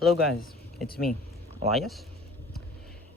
Hello guys, it's me, Elias.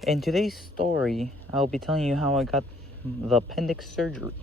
In today's story, I'll be telling you how I got the appendix surgery.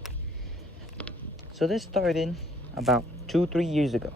So this started about 2-3 years ago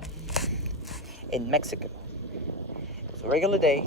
in Mexico. It's a regular day,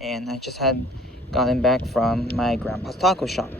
and I just had gotten back from my grandpa's taco shop.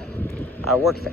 I worked there.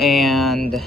And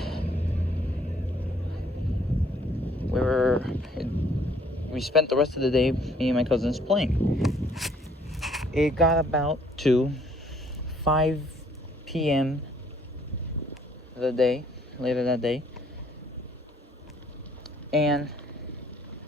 we spent the rest of the day, me and my cousins, playing. It got about to 5 p.m. later that day, and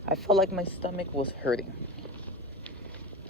I felt like my stomach was hurting.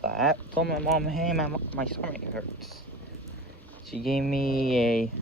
So I told my mom, hey, my stomach hurts. She gave me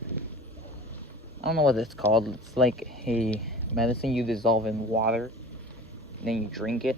I don't know what it's called. It's like a medicine you dissolve in water, and then you drink it.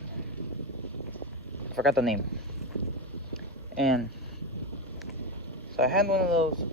I forgot the name. And so I had one of those,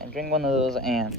and drank one of those, and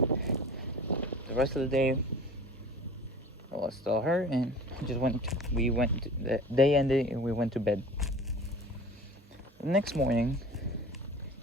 the rest of the day I was still hurt, and the day ended, and we went to bed. The next morning,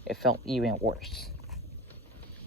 it felt even worse.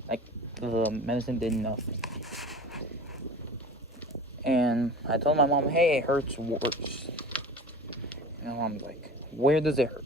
Like the medicine did nothing. And I told my mom, hey, it hurts worse. And my mom's like, where does it hurt?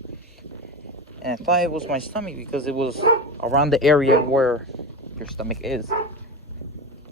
And I thought it was my stomach because it was around the area where your stomach is.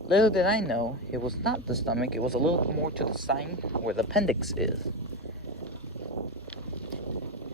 Little did I know, it was not the stomach, it was a little more to the side where the appendix is.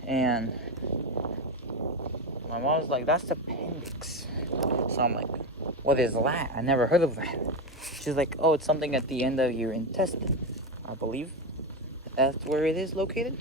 And my mom was like, that's the appendix. So I'm like, what is that? I never heard of that. She's like, oh, it's something at the end of your intestine, I believe. That's where it is located.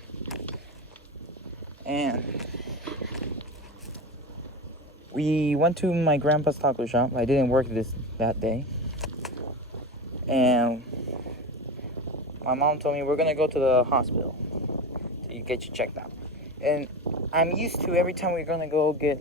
And we went to my grandpa's taco shop. I didn't work that day. And my mom told me we're gonna go to the hospital to get you checked out. And I'm used to every time we're gonna go get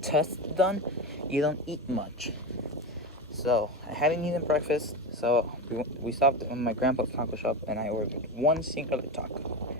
tests done, you don't eat much. So I hadn't eaten breakfast, so we stopped at my grandpa's taco shop, and I ordered one singular taco.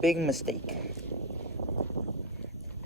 Big mistake,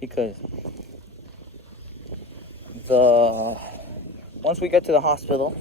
because once we get to the hospital,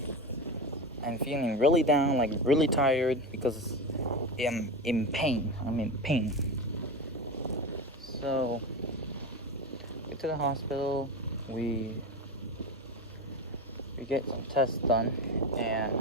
I'm feeling really down, like really tired, because I'm in pain. So get to the hospital, we get some tests done, and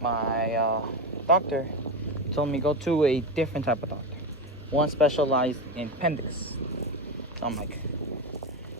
my doctor told me go to a different type of doctor, one specialized in appendix. So I'm like,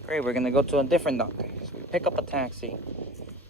great, we're gonna go to a different doctor. So we pick up a taxi,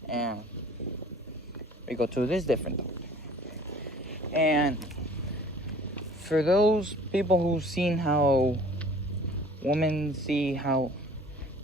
and we go to this different doctor. And for those people who've seen how women see how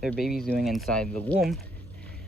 their baby's doing inside the womb,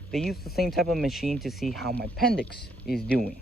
they use the same type of machine to see how my appendix is doing,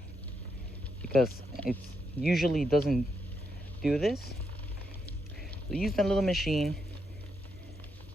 because it usually doesn't do this. They use that little machine,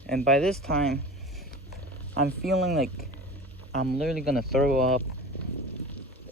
and by this time I'm feeling like I'm literally gonna throw up.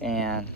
And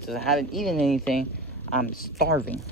since I haven't eaten anything, I'm starving,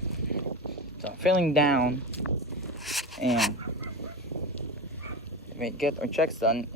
so I'm feeling down. And we get our checks done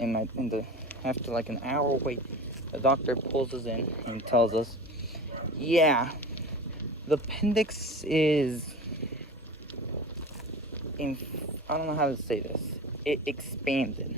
after like an hour wait, the doctor pulls us in and tells us, yeah, the appendix is I don't know how to say this. It expanded.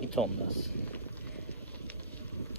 He told us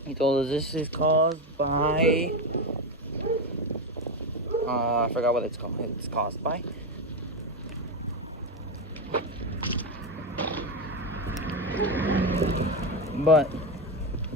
this is caused by I forgot what it's called. It's caused by but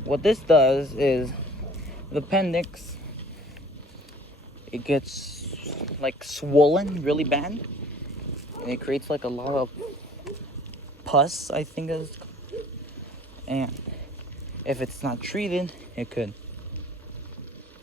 what this does is the appendix, it gets like swollen really bad, and it creates like a lot of pus, I think is. And if it's not treated, it could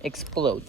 explode.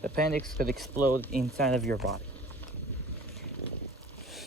The appendix could explode inside of your body.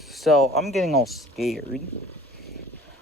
So I'm getting all scared.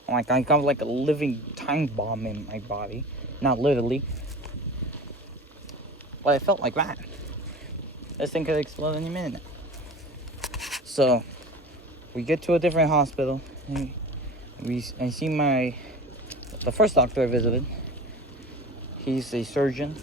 Like I got like a living time bomb in my body. Not literally, but I felt like that. This thing could explode any minute now. So we get to a different hospital. And I see the first doctor I visited. He's a surgeon.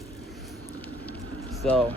So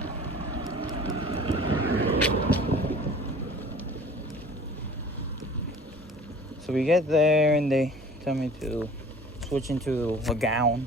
we get there and they tell me to switch into a gown.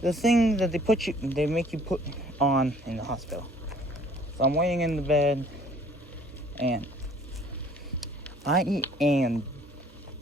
The thing that they make you put on in the hospital. So I'm waiting in the bed, and I am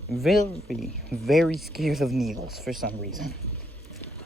very, very scared of needles for some reason.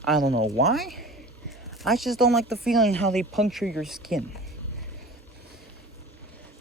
I don't know why. I just don't like the feeling how they puncture your skin.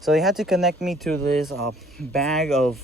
So they had to connect me to this bag of,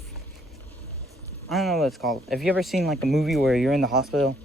I don't know what it's called. Have you ever seen like a movie where you're in the hospital?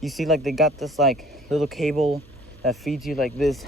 You see like they got this like little cable that feeds you like this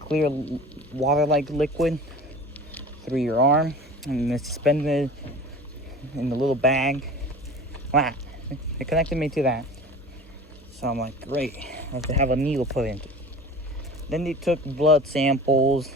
clear water-like liquid through your arm, and it's suspended in the little bag. Wow, they connected me to that. So I'm like, great, I have to have a needle put into it. Then they took blood samples.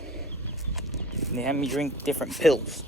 They had me drink different pills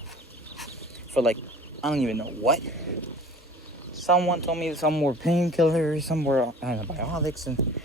for like, I don't even know what. Someone told me some were painkillers, some were antibiotics, and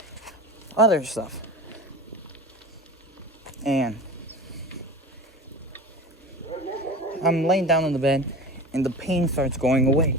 other stuff. And I'm laying down on the bed, and the pain starts going away.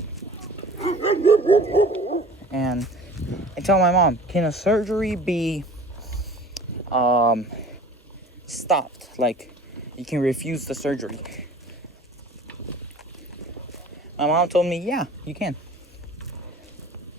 And I tell my mom, can a surgery be stopped? Like, you can refuse the surgery. My mom told me, yeah, you can.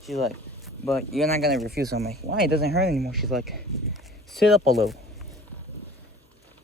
She's like, but you're not gonna refuse. I'm like, why? It doesn't hurt anymore. She's like, sit up a little.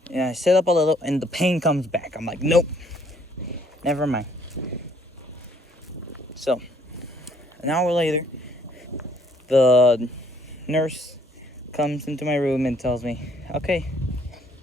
And I sit up a little, and the pain comes back. I'm like, nope, never mind. So, an hour later, the nurse comes into my room and tells me, okay,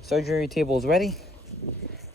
surgery table is ready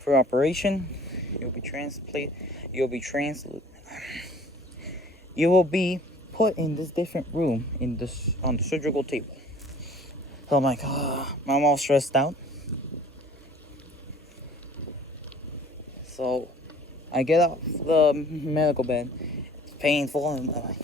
for operation. You will be put in this different room on the surgical table. So I'm like, I'm all stressed out. So I get off the medical bed. It's painful, and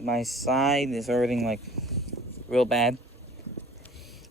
my side is hurting like real bad.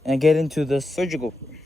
And I get into the surgical room.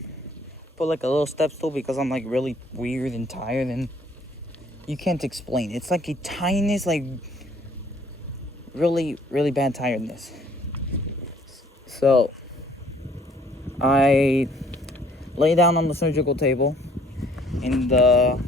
Put like a little step stool because I'm like really weird and tired, and you can't explain. It's like a tiredness, like really, really bad tiredness. So I lay down on the surgical table, and the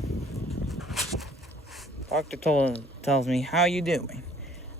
doctor tells me, how you doing?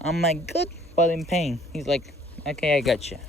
I'm like, good, but in pain. He's like, okay, I got you.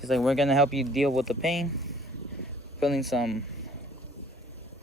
He's like, we're gonna help you deal with the pain. Putting some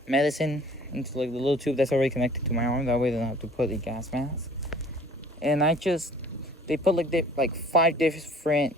medicine into like the little tube that's already connected to my arm. That way they don't have to put a gas mask. And they put like 5 different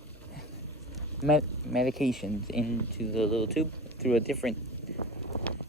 medications into the little tube through a different.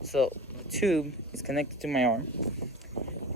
So the tube is connected to my arm,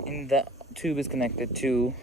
and the tube is connected to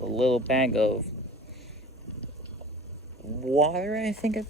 a little bag of water. I think it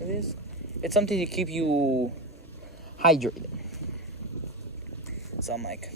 is. It's something to keep you hydrated. So I'm like,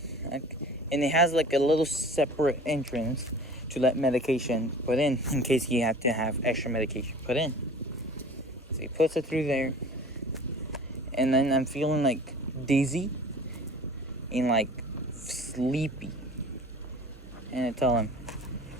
and it has like a little separate entrance to let medication put in case you have to have extra medication put in. So he puts it through there, and then I'm feeling like dizzy and like sleepy. And I tell him,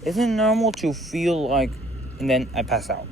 isn't it normal to feel like, and then I pass out.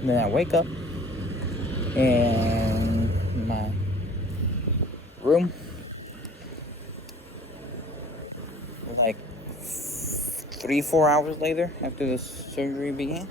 And then I wake up in my room like 3-4 hours later after the surgery began,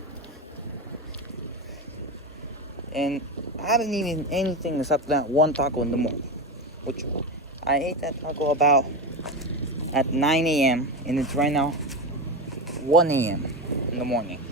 and I hadn't eaten anything except that one taco in the morning, which I ate that taco about at 9 a.m. and it's right now 1 a.m. in the morning.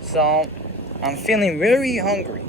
So I'm feeling very hungry.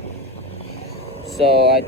So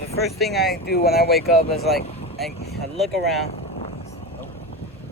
the first thing I do when I wake up is like I look around.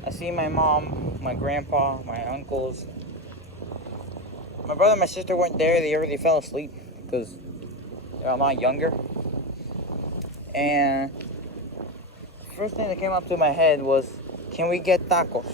I see my mom my grandpa, my uncles. My brother and my sister weren't there. They already fell asleep because they're a lot younger. And the first thing that came up to my head was, can we get tacos?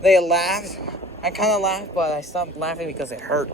They laughed. I kind of laughed, but I stopped laughing because it hurt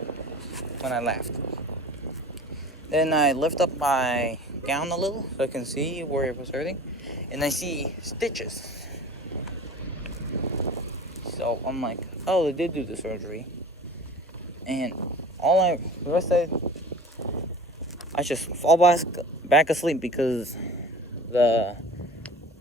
when I laughed. Then I lift up my gown a little so I can see where it was hurting. And I see stitches. So I'm like, oh, they did do the surgery. And the rest of it, I just fall back asleep because the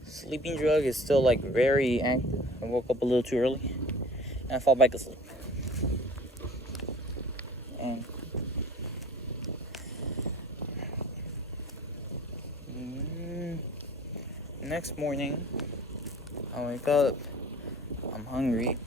sleeping drug is still like very active. I woke up a little too early and I fall back asleep. And next morning, I wake up, I'm hungry,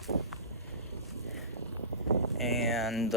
and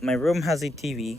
my room has a TV,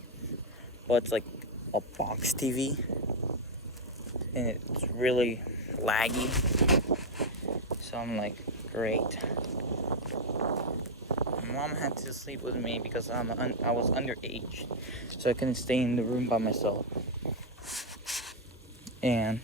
but it's like a box TV, and it's really laggy. So I'm like, great. My mom had to sleep with me because I was underage, so I couldn't stay in the room by myself. And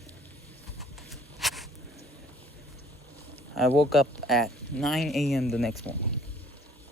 I woke up at 9 a.m. the next morning.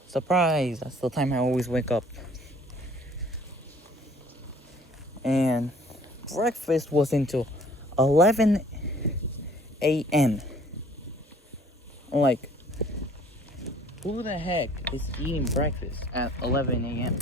Surprise! That's the time I always wake up. And breakfast was until 11 a.m. I'm like, who the heck is eating breakfast at 11 a.m.?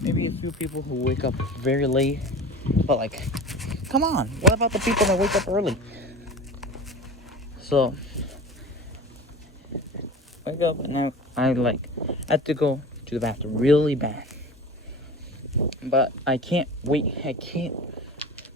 Maybe a few people who wake up very late, but like, come on, what about the people that wake up early? So, wake up and I had to go to the bathroom really bad. But I can't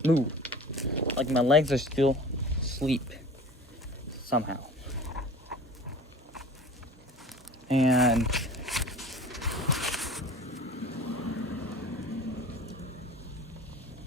move. Like my legs are still asleep somehow. And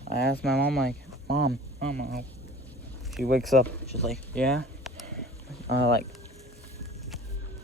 I asked my mom, like, Mom. She wakes up, she's like, yeah? I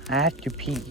have to pee.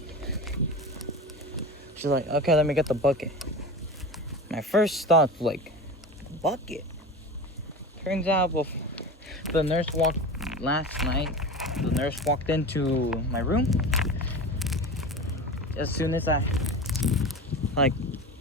She's like, okay, let me get the bucket. My first thought was like, bucket? Turns out, the nurse walked last night. The nurse walked into my room. As soon as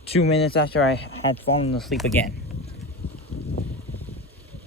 2 minutes after I had fallen asleep again.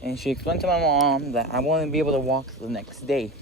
And she explained to my mom that I wouldn't be able to walk the next day.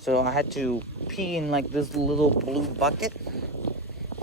So I had to pee in like this little blue bucket.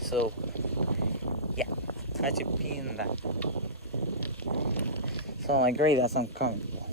So, yeah, I had to pee in that. So I'm like, great, that's uncomfortable.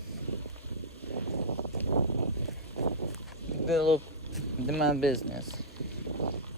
Did my business.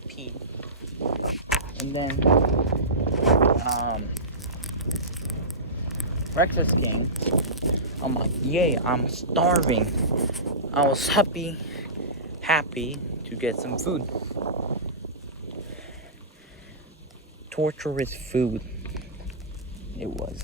Pee. And then, breakfast came. I'm like, yay, I'm starving. I was happy to get some food. Torturous food it was.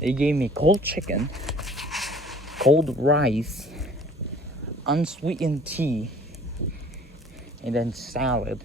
They gave me cold chicken, cold rice, unsweetened tea, and then salad.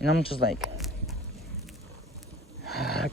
And I'm just like,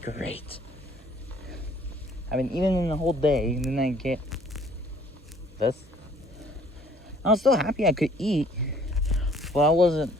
great. I've been eating in the whole day, and then I get this. I was still happy I could eat, but I wasn't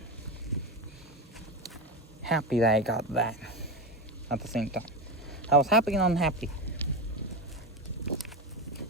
happy that I got that at the same time. I was happy and unhappy.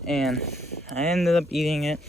And I ended up eating it.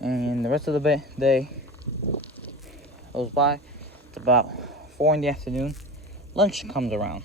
And the rest of the day goes by. It's about 4 in the afternoon. Lunch comes around.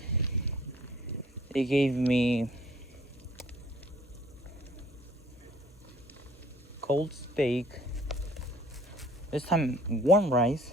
They gave me cold steak, this time warm rice,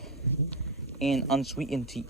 and unsweetened tea.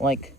Like,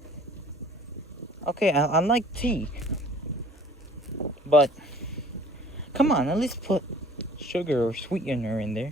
okay, I like tea, but come on, at least put sugar or sweetener in there.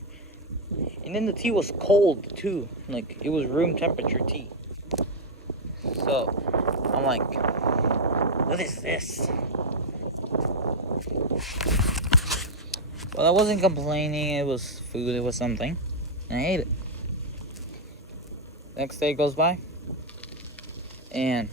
And then the tea was cold too, like it was room temperature tea. So I'm like, what is this? Well, I wasn't complaining. It was food. It was something. And I ate it. Next day goes by. And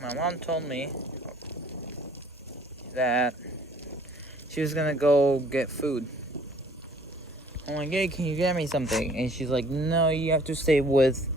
my mom told me that she was gonna go get food. I'm like, hey, can you get me something? And she's like, no, you have to stay with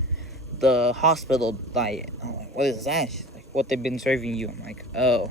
the hospital diet. I'm like, what is that? She's like, what they've been serving you. I'm like, oh.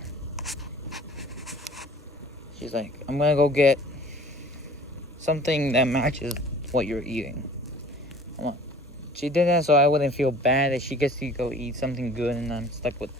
She's like, I'm gonna go get something that matches what you're eating. I'm like, she did that so I wouldn't feel bad that she gets to go eat something good and I'm stuck with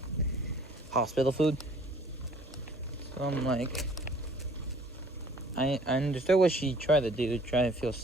hospital food. So I'm like, I understood what she tried to do, try to feel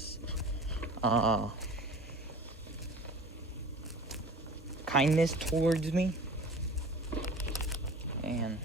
kindness towards me, and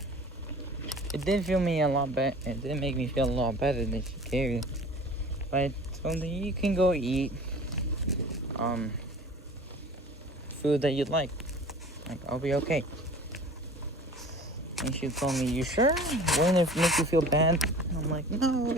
it did feel me a lot better. It did make me feel a lot better than she cared. But something you can go eat food that you'd like I'll be okay. And she told me, you sure? Wouldn't it make you feel bad? I'm like, no,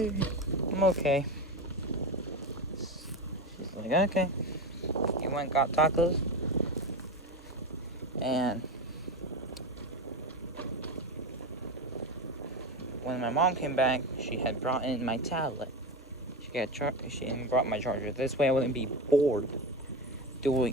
I'm okay. She's like, okay. You went and got tacos. And when my mom came back, she had brought in my tablet. She brought my charger. This way I wouldn't be bored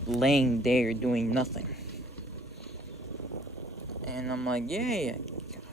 laying there doing nothing. And I'm like, yay,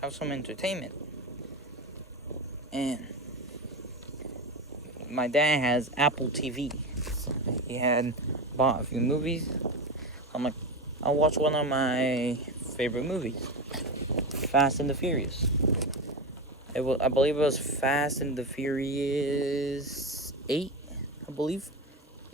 have some entertainment. And my dad has Apple TV. So he had bought a few movies. I'm like, I'll watch one of my favorite movies, Fast and the Furious. I believe it was Fast and the Furious 8, I believe.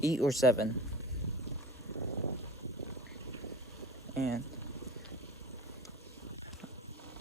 8 or 7.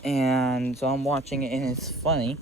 And so I'm watching it, and it's funny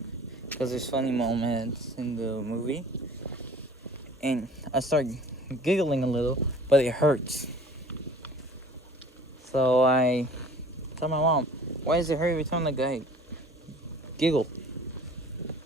because there's funny moments in the movie, and I start giggling a little, but it hurts. So I tell my mom, why does it hurt every time I giggle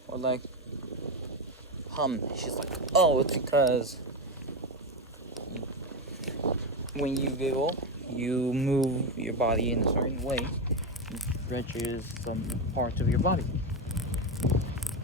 or like hum? She's like, oh, it's because when you giggle, you move your body in a certain way. Stretches some parts of your body.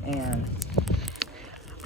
And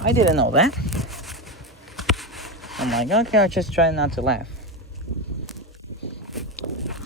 I didn't know that. I'm like, okay, I'll just try not to laugh.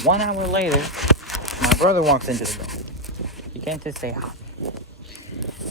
1 hour later, my brother walks into the door. He came to say hi.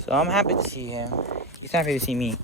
So I'm happy to see him. He's happy to see me.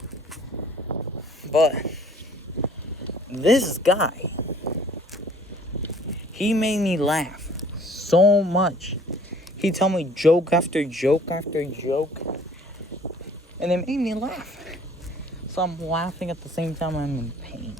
But this guy, he made me laugh so much. He told me joke after joke after joke. And it made me laugh. So I'm laughing at the same time I'm in pain.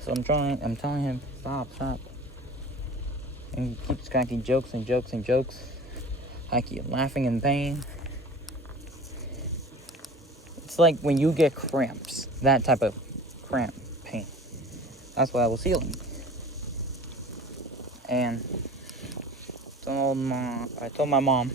So I'm telling him, stop. And he keeps cracking jokes and jokes and jokes. I keep laughing in pain. It's like when you get cramps. That type of cramp pain. That's what I was feeling. And I told my mom,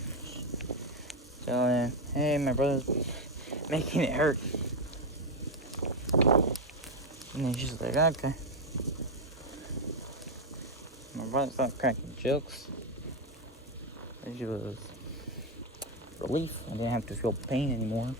hey, my brother's making it hurt. And then she's like, okay. My brother started cracking jokes. And she was relief. I didn't have to feel pain anymore.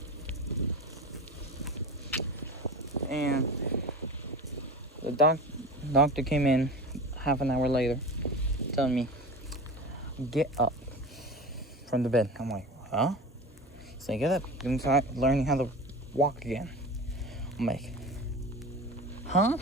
And the doctor came in half an hour later, telling me, get up from the bed. I'm like, huh? So get up. I'm learning how to walk again. I'm like, huh?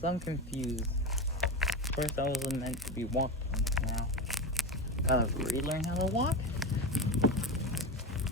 So I'm confused. First I wasn't meant to be walking. Now gotta relearn how to walk?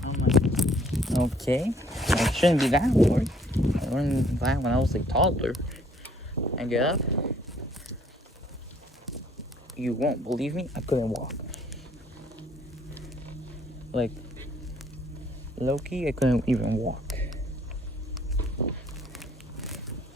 I'm like, okay. It shouldn't be that hard. I learned that when I was a toddler. And get up. You won't believe me, I couldn't walk. Like, low-key, I couldn't even walk.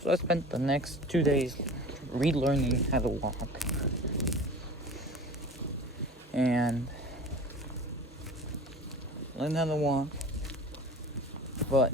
So I spent the next 2 days relearning how to walk. And learn how to walk. But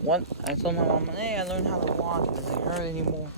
what I told my mom, hey, I learned how to walk, it doesn't hurt anymore.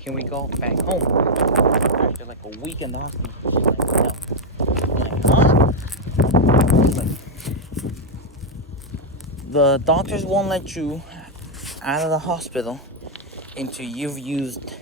Can we go back home? After like a week in the hospital. She's like, no. I'm like, huh? She's like, the doctors won't let you out of the hospital until you've used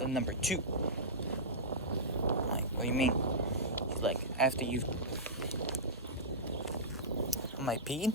the number 2. I'm like, what do you mean? She's like, after you've... I'm like, peed?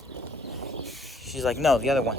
She's like, no, the other one.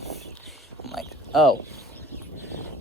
I'm like, oh.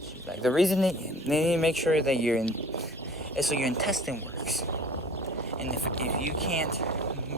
She's like, the reason they need to make sure that you're in is so your intestine works. And if you can't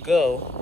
go,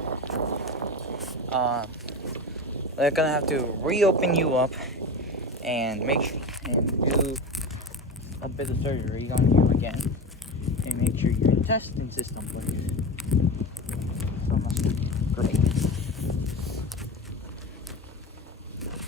they're gonna have to reopen you up and do a bit of surgery on you again and make sure your intestine system works. So I'm like, great.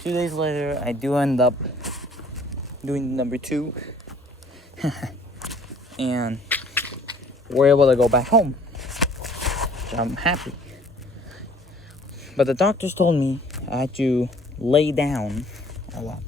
2 days later, I do end up doing number 2, and we're able to go back home. So I'm happy. But the doctors told me I had to lay down a lot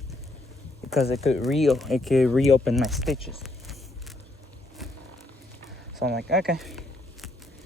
because it could reopen my stitches. So I'm like, okay.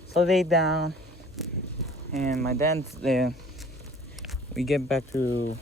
So I laid down, and my dad's there. We get back to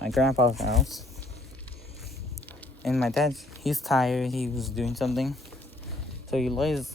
my grandpa's house, and my he's tired. He was doing something, so he lays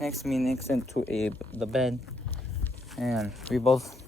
next to me, next to the bed, and we both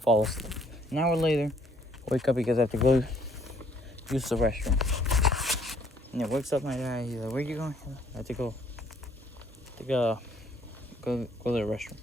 fall asleep. An hour later, wake up because I have to go use the restroom. And it wakes up my dad. He's like, "Where you going?" I have to go to the restroom.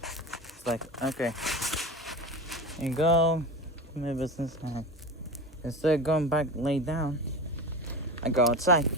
It's like, okay, and go my business. And instead of going back lay down, I go outside.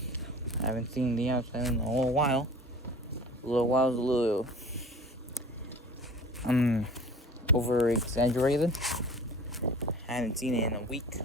I haven't seen the outside in a whole while. Over exaggerated. I haven't seen it in a week.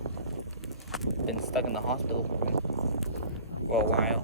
Been stuck in the hospital for a while.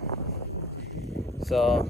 So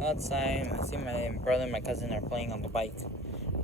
outside, I see my brother and my cousin are playing on the bike.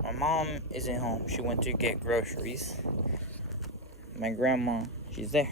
My mom isn't home. She went to get groceries. My grandma, she's there.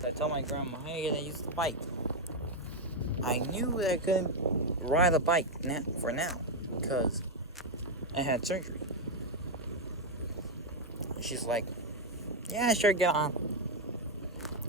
So I told my grandma, hey, I gotta use the bike. I knew that I couldn't ride a bike for now because I had surgery. She's like, yeah, sure, get on.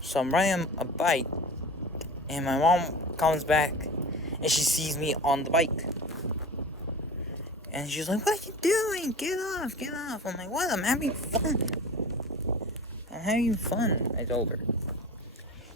So I'm riding a bike, and my mom comes back, and she sees me on the bike. And she's like, what are you doing? Get off, get off. I'm like, what? I'm having fun. I'm having fun, I told her.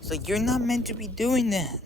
She's like, you're not meant to be doing that.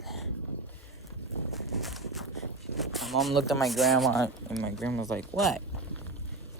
My mom looked at my grandma, and my grandma's like, what?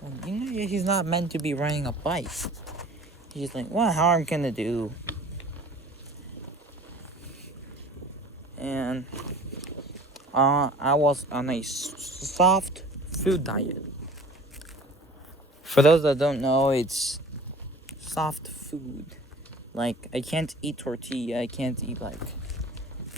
Like, you know he's not meant to be riding a bike. She's like, what harm can it do? And I was on a soft food diet. For those that don't know, it's soft food. Like, I can't eat tortilla, I can't eat like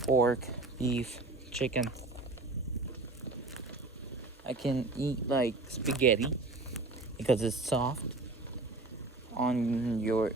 pork, beef, chicken. I can eat like spaghetti because it's soft on your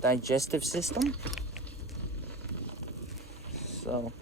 digestive system. So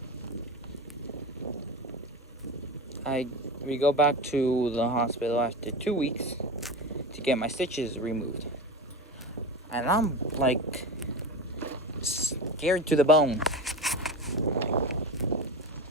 we go back to the hospital after 2 weeks to get my stitches removed. And I'm like scared to the bone.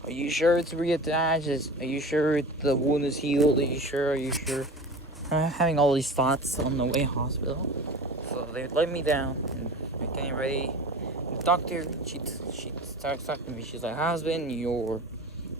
Are you sure it's reattached? Are you sure the wound is healed? Are you sure? I'm having all these thoughts on the way to hospital. So they let me down and we're getting ready. The doctor, she starts talking to me. She's like, how's been your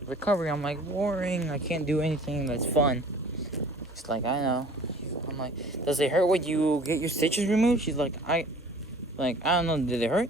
recovery? I'm like, boring. I can't do anything that's fun. She's like, I know. I'm like, does it hurt when you get your stitches removed? She's like, I don't know. Did it hurt?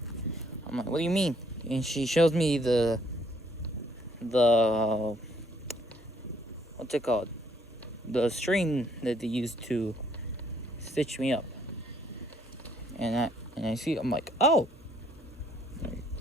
I'm like, what do you mean? And she shows me the what's it called? The string that they used to stitch me up. and I see, I'm like, oh,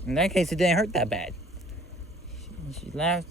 in that case, it didn't hurt that bad. She laughed.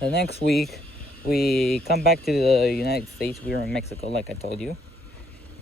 The next week, we come back to the United States. We were in Mexico, like I told you,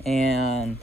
and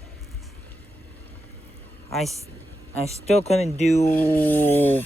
I still couldn't do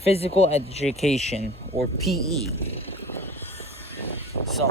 physical education or PE. So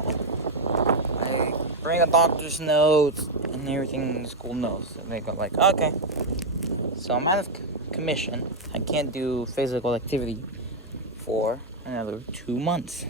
I bring a doctor's note and everything the school knows. And they go like, okay. So I'm out of commission. I can't do physical activity for another 2 months.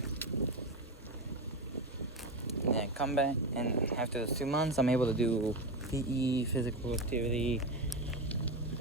And then I come back, and after those 2 months, I'm able to do PE, physical activity,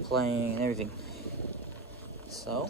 playing, and everything. So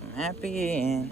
I'm happy, and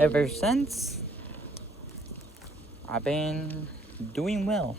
ever since, I've been doing well.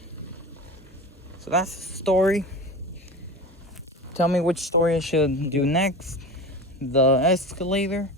So that's the story. Tell me which story I should do next. The escalator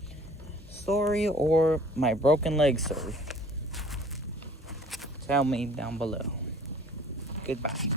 story or my broken leg story. Tell me down below. Goodbye.